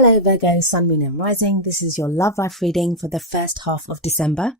Hello Virgo, Sun, Moon and Rising. This is your love life reading for the first half of December.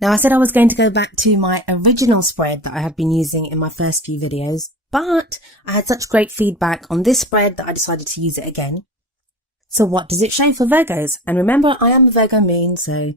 Now I said I was going to go back to my original spread that I had been using in my first few videos, but I had such great feedback on this spread that I decided to use it again. So what does it show for Virgos? And remember, I am a Virgo moon, so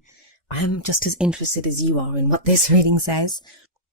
I am just as interested as you are in what this reading says.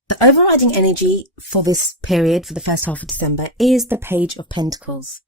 The overriding energy for this period, for the first half of December, is the Page of Pentacles.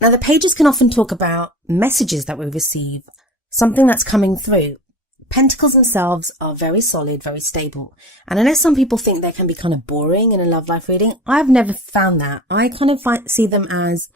Now, the pages can often talk about messages that we receive, something that's coming through. Pentacles themselves are very solid, very stable. And unless some people think they can be kind of boring in a love life reading, I've never found that. I kind of see them as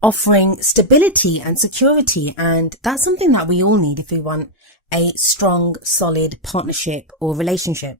offering stability and security. And that's something that we all need if we want a strong, solid partnership or relationship.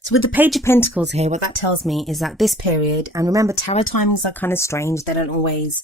So with the Page of Pentacles here, what that tells me is that this period, and remember tarot timings are kind of strange, they don't always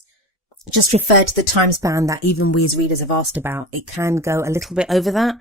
just refer to the time span that even we as readers have asked about. It can go a little bit over that,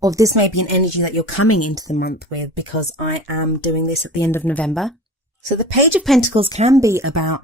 or this may be an energy that you're coming into the month with, because I am doing this at the end of November. So the Page of Pentacles can be about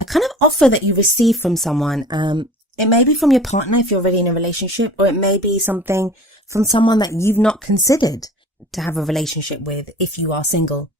a kind of offer that you receive from someone. It may be from your partner if you're already in a relationship, or it may be something from someone that you've not considered to have a relationship with if you are single.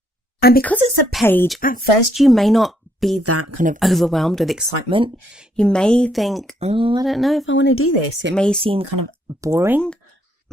And because it's a page, at first you may not be that kind of overwhelmed with excitement. You may think, oh, I don't know if I want to do this. It may seem kind of boring,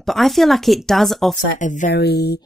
but I feel like it does offer a very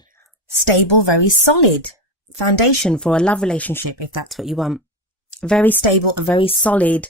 stable, very solid foundation for a love relationship if that's what you want. Very stable, a very solid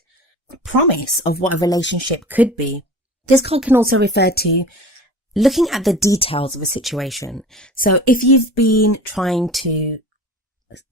promise of what a relationship could be. This card can also refer to looking at the details of a situation. So if you've been trying to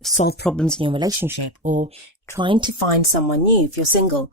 solve problems in your relationship or trying to find someone new if you're single,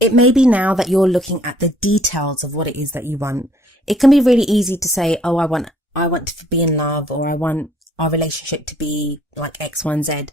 it may be now that you're looking at the details of what it is that you want. It can be really easy to say, oh, I want to be in love, or I want our relationship to be like X, Y, and Z.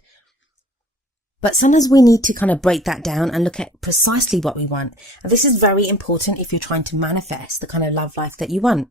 But sometimes we need to kind of break that down and look at precisely what we want. And this is very important if you're trying to manifest the kind of love life that you want.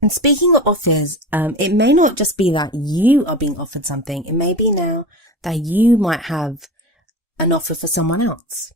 And speaking of offers, it may not just be that you are being offered something. It may be now that you might have an offer for someone else.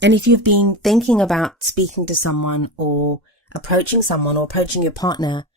And if you've been thinking about speaking to someone or approaching your partner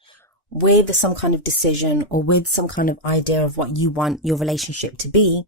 with some kind of decision or with some kind of idea of what you want your relationship to be,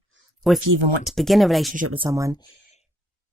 or if you even want to begin a relationship with someone,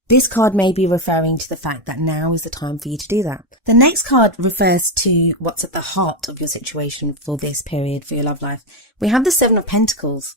this card may be referring to the fact that now is the time for you to do that. The next card refers to what's at the heart of your situation for this period, for your love life. We have the Seven of Pentacles.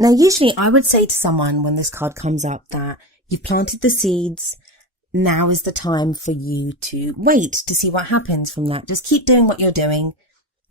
Now, usually I would say to someone when this card comes up that you've planted the seeds. Now is the time for you to wait to see what happens from that. Just keep doing what you're doing,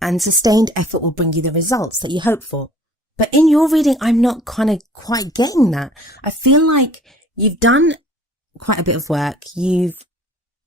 and sustained effort will bring you the results that you hope for. But in your reading, I'm not quite getting that. I feel like you've done quite a bit of work. You've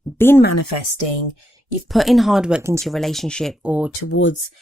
been manifesting. You've put in hard work into your relationship or towards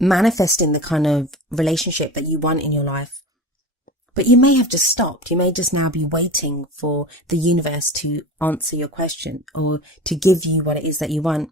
manifesting the kind of relationship that you want in your life. But you may have just stopped. You may just now be waiting for the universe to answer your question or to give you what it is that you want.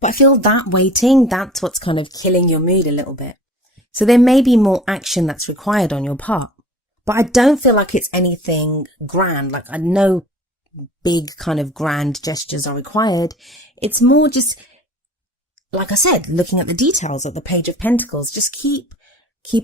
But I feel that waiting, that's what's kind of killing your mood a little bit. So there may be more action that's required on your part, but I don't feel like it's anything grand. Like I know big kind of grand gestures are required. It's more just, like I said, looking at the details of the Page of Pentacles. Just keep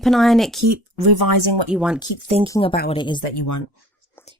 an eye on it. Keep revising what you want. Keep thinking about what it is that you want.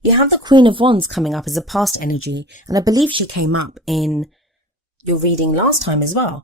You have the Queen of Wands coming up as a past energy, and I believe she came up in your reading last time as well.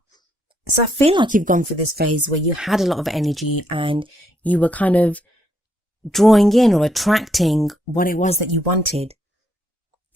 So I feel like you've gone through this phase where you had a lot of energy and you were kind of drawing in or attracting what it was that you wanted.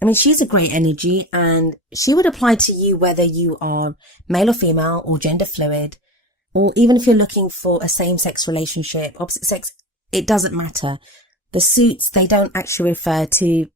I mean, she's a great energy and she would apply to you whether you are male or female or gender fluid, or even if you're looking for a same-sex relationship, opposite sex, it doesn't matter. The suits, they don't actually refer to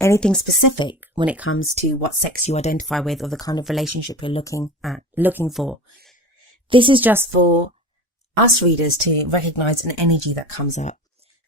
anything specific when it comes to what sex you identify with or the kind of relationship you're looking for. This is just for us readers to recognize an energy that comes up.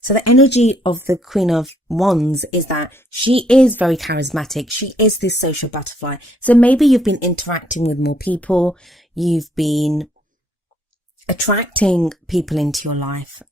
So the energy of the Queen of Wands is that she is very charismatic. She is this social butterfly. So maybe you've been interacting with more people. You've been attracting people into your life.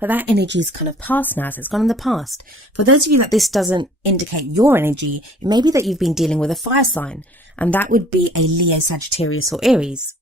But that energy is kind of past now, so it's gone in the past. For those of you that this doesn't indicate your energy, it may be that you've been dealing with a fire sign, and that would be a Leo, Sagittarius or Aries.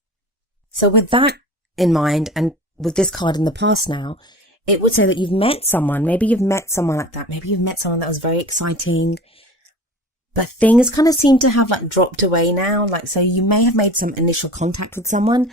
So with that in mind, and with this card in the past now, it would say that you've met someone. Maybe you've met someone like that. Maybe you've met someone that was very exciting, but things kind of seem to have like dropped away now. Like, so you may have made some initial contact with someone,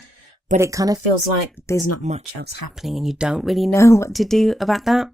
but it kind of feels like there's not much else happening and you don't really know what to do about that.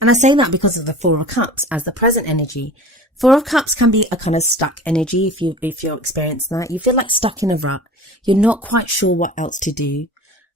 And I say that because of the Four of Cups as the present energy. Four of Cups can be a kind of stuck energy if you're experiencing that. You feel like stuck in a rut. You're not quite sure what else to do.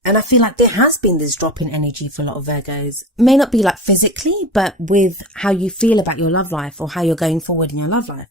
And I feel like there has been this drop in energy for a lot of Virgos. It may not be like physically, but with how you feel about your love life or how you're going forward in your love life.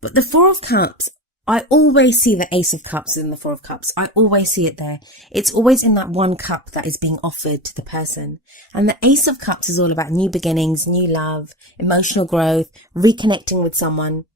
But the Four of Cups, I always see the Ace of Cups in the Four of Cups. I always see it there. It's always in that one cup that is being offered to the person. And the Ace of Cups is all about new beginnings, new love, emotional growth, reconnecting with someone.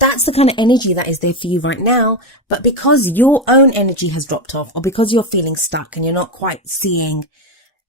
That's the kind of energy that is there for you right now. But because your own energy has dropped off, or because you're feeling stuck and you're not quite seeing,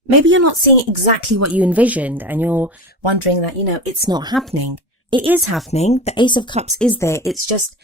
maybe you're not seeing exactly what you envisioned and you're wondering that, it's not happening. It is happening. The Ace of Cups is there. It's just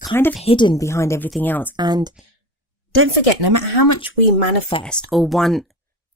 kind of hidden behind everything else. And don't forget, no matter how much we manifest or want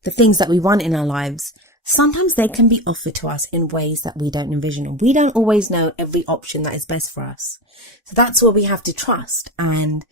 the things that we want in our lives, sometimes they can be offered to us in ways that we don't envision. And we don't always know every option that is best for us. So that's where we have to trust and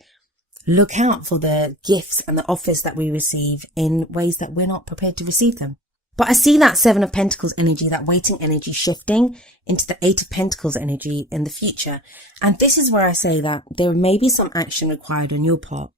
look out for the gifts and the offers that we receive in ways that we're not prepared to receive them. But I see that Seven of Pentacles energy, that waiting energy, shifting into the Eight of Pentacles energy in the future. And this is where I say that there may be some action required on your part.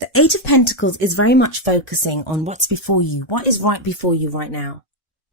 The Eight of Pentacles is very much focusing on what's before you. What is right before you right now?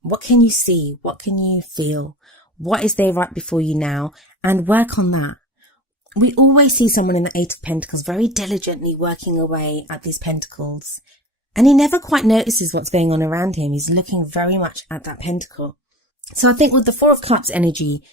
What can you see? What can you feel? What is there right before you now? And work on that. We always see someone in the Eight of Pentacles very diligently working away at these pentacles. And he never quite notices what's going on around him. He's looking very much at that pentacle. So I think with the Four of Cups energy,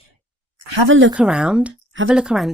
have a look around,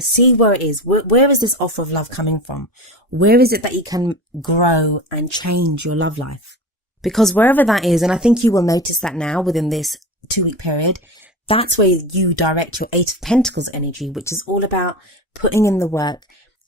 see where it is. Where is this offer of love coming from? Where is it that you can grow and change your love life? Because wherever that is, and I think you will notice that now within this 2-week period, that's where you direct your Eight of Pentacles energy, which is all about putting in the work.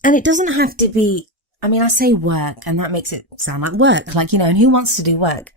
And it doesn't have to be, I say work, and that makes it sound like work. Like, and who wants to do work?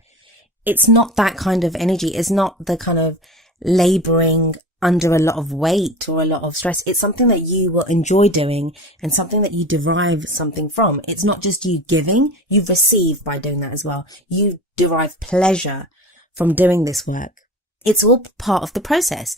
It's not that kind of energy. It's not the kind of laboring under a lot of weight or a lot of stress. It's something that you will enjoy doing and something that you derive something from. It's not just you giving, you receive by doing that as well. You derive pleasure from doing this work. It's all part of the process.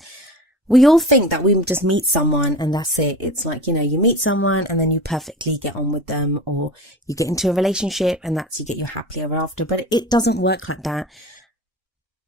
We all think that we just meet someone and that's it. It's like, you meet someone and then you perfectly get on with them, or you get into a relationship and that's you get your happily ever after. But it doesn't work like that.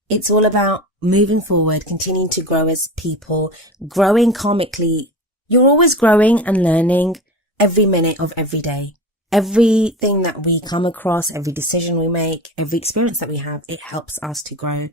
It's all about moving forward, continuing to grow as people, growing karmically. You're always growing and learning every minute of every day. Everything that we come across, every decision we make, every experience that we have, it helps us to grow.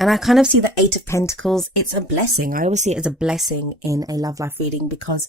And I kind of see the Eight of Pentacles. It's a blessing. I always see it as a blessing in a love life reading because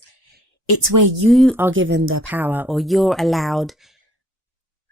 it's where you are given the power, or you're allowed.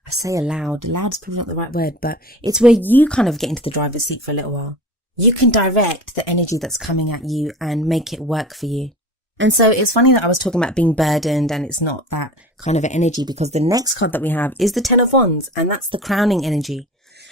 I say allowed is probably not the right word, but it's where you kind of get into the driver's seat for a little while. You can direct the energy that's coming at you and make it work for you. And so it's funny that I was talking about being burdened and it's not that kind of an energy, because the next card that we have is the Ten of Wands, and that's the crowning energy.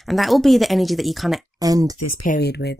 And that will be the energy that you kind of end this period with.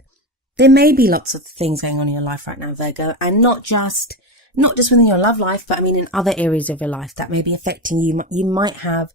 There may be lots of things going on in your life right now, Virgo, and not just within your love life, but in other areas of your life that may be affecting you. You might have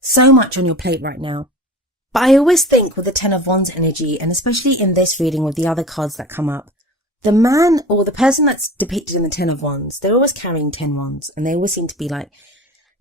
so much on your plate right now. But I always think with the Ten of Wands energy, and especially in this reading with the other cards that come up, the man or the person that's depicted in the Ten of Wands, they're always carrying 10 wands, and they always seem to be like,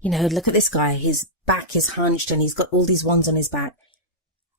look at this guy, his back is hunched and he's got all these wands on his back.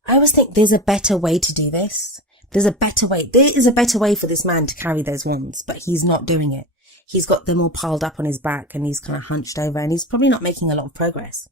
I always think there's a better way to do this. There is a better way for this man to carry those wands, but he's not doing it. He's got them all piled up on his back and he's kind of hunched over and he's probably not making a lot of progress.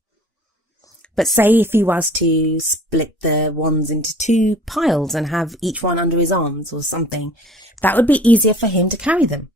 But say if he was to split the wands into 2 piles and have each one under his arms or something, that would be easier for him to carry them.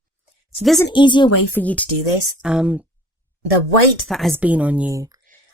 So there's an easier way for you to do this. The weight that has been on you,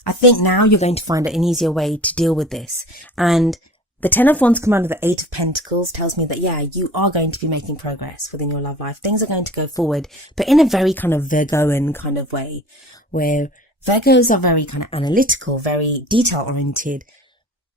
I think now you're going to find an easier way to deal with this. And The Ten of Wands come out of the Eight of Pentacles tells me that, yeah, you are going to be making progress within your love life. Things are going to go forward, but in a very kind of Virgoan kind of way, where Virgos are very kind of analytical, very detail oriented.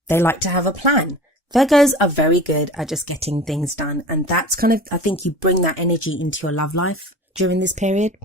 They like to have a plan. Virgos are very good at just getting things done. And that's kind of, I think you bring that energy into your love life during this period.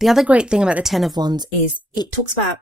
The other great thing about the Ten of Wands is it talks about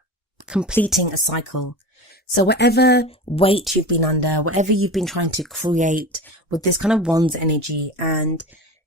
completing a cycle. So whatever weight you've been under, whatever you've been trying to create with this kind of Wands energy, and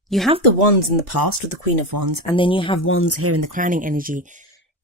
you have the Wands in the past with the Queen of Wands, and then you have Wands here in the crowning energy.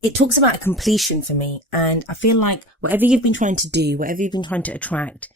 It talks about a completion for me. And I feel like whatever you've been trying to do, whatever you've been trying to attract,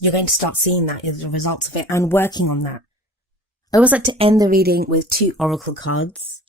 you're going to start seeing that as the results of it and working on that. I always like to end the reading with 2 oracle cards.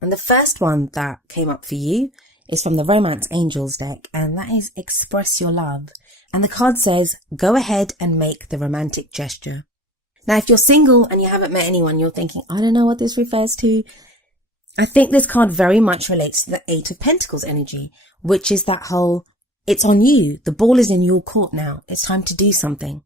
And the first one that came up for you is from the Romance Angels deck, and that is Express Your Love. And the card says, go ahead and make the romantic gesture. Now, if you're single and you haven't met anyone, you're thinking, I don't know what this refers to. I think this card very much relates to the Eight of Pentacles energy, which is that whole, it's on you. The ball is in your court now. It's time to do something.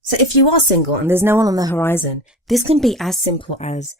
So if you are single and there's no one on the horizon, this can be as simple as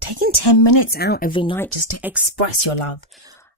taking 10 minutes out every night just to express your love.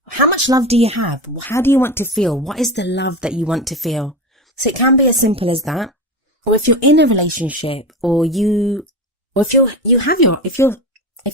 How much love do you have? How do you want to feel? What is the love that you want to feel? So it can be as simple as that. Or if you're in a relationship, or if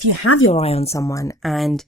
you have your eye on someone and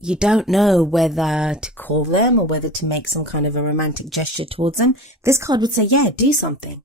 you don't know whether to call them or whether to make some kind of a romantic gesture towards them, this card would say, yeah, do something.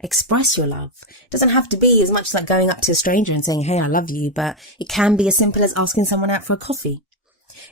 Express your love. It doesn't have to be as much like going up to a stranger and saying, hey, I love you, but it can be as simple as asking someone out for a coffee.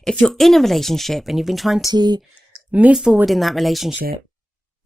If you're in a relationship and you've been trying to move forward in that relationship,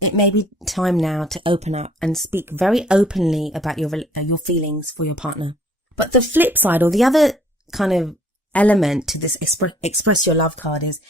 it may be time now to open up and speak very openly about your feelings for your partner. But the flip side, or the other kind of element to this express your love card, is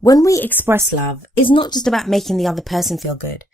when we express love, it's not just about making the other person feel good.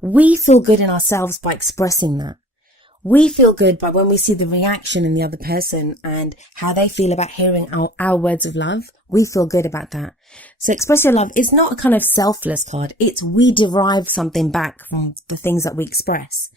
We feel good in ourselves by expressing that. We feel good by when we see the reaction in the other person and how they feel about hearing our words of love. We feel good about that. So express your love is not a kind of selfless card. It's we derive something back from the things that we express.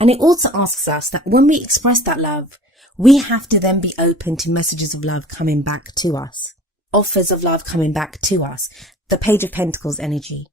And it also asks us that when we express that love, we have to then be open to messages of love coming back to us. Offers of love coming back to us. The Page of Pentacles energy.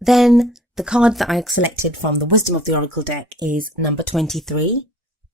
Then the card that I selected from the Wisdom of the Oracle deck is number 23,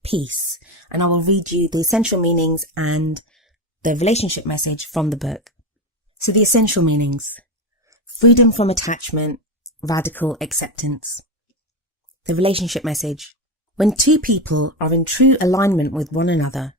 Peace. And I will read you the essential meanings and the relationship message from the book. So the essential meanings: freedom from attachment, radical acceptance. The relationship message: when two people are in true alignment with one another,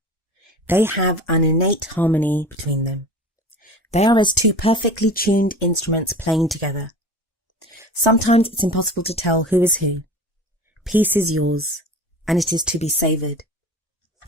they have an innate harmony between them. They are as two perfectly tuned instruments playing together. Sometimes it's impossible to tell who is who. Peace is yours, and it is to be savoured.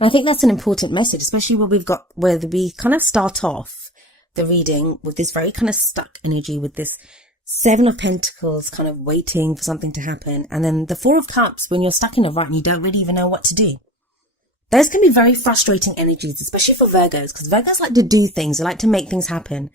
And I think that's an important message, especially where we kind of start off the reading with this very kind of stuck energy, with this Seven of Pentacles kind of waiting for something to happen. And then the Four of Cups, when you're stuck in a rut and you don't really even know what to do. Those can be very frustrating energies, especially for Virgos, because Virgos like to do things. They like to make things happen.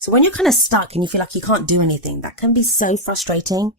So when you're kind of stuck and you feel like you can't do anything, that can be so frustrating.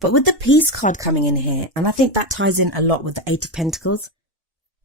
But with the Peace card coming in here, and I think that ties in a lot with the Eight of Pentacles.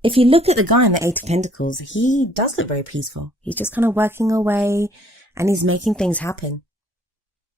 If you look at the guy in the Eight of Pentacles, he does look very peaceful. He's just kind of working away and he's making things happen.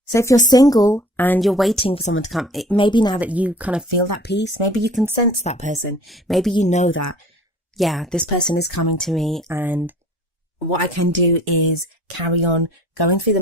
So if you're single and you're waiting for someone to come, it may be now that you kind of feel that peace. Maybe you can sense that person. Maybe you know that, yeah, this person is coming to me, and what I can do is carry on going through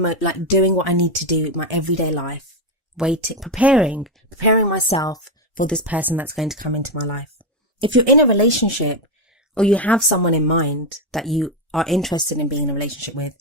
doing what I need to do in my everyday life, preparing myself for this person that's going to come into my life. If you're in a relationship or you have someone in mind that you are interested in being in a relationship with,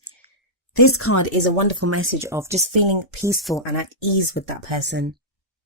this card is a wonderful message of just feeling peaceful and at ease with that person.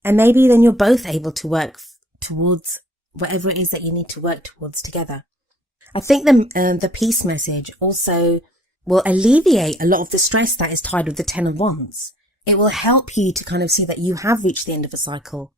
And maybe then you're both able to work towards whatever it is that you need to work towards together. I think the peace message also will alleviate a lot of the stress that is tied with the Ten of Wands. It will help you to kind of see that you have reached the end of a cycle.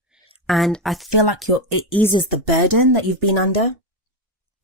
And I feel like it eases the burden that you've been under.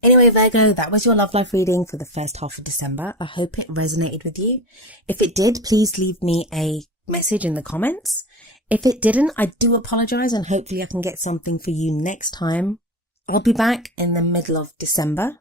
Anyway, Virgo, that was your love life reading for the first half of December. I hope it resonated with you. If it did, please leave me a message in the comments. If it didn't, I do apologise, and hopefully I can get something for you next time. I'll be back in the middle of December.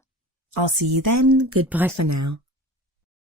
I'll see you then. Goodbye for now.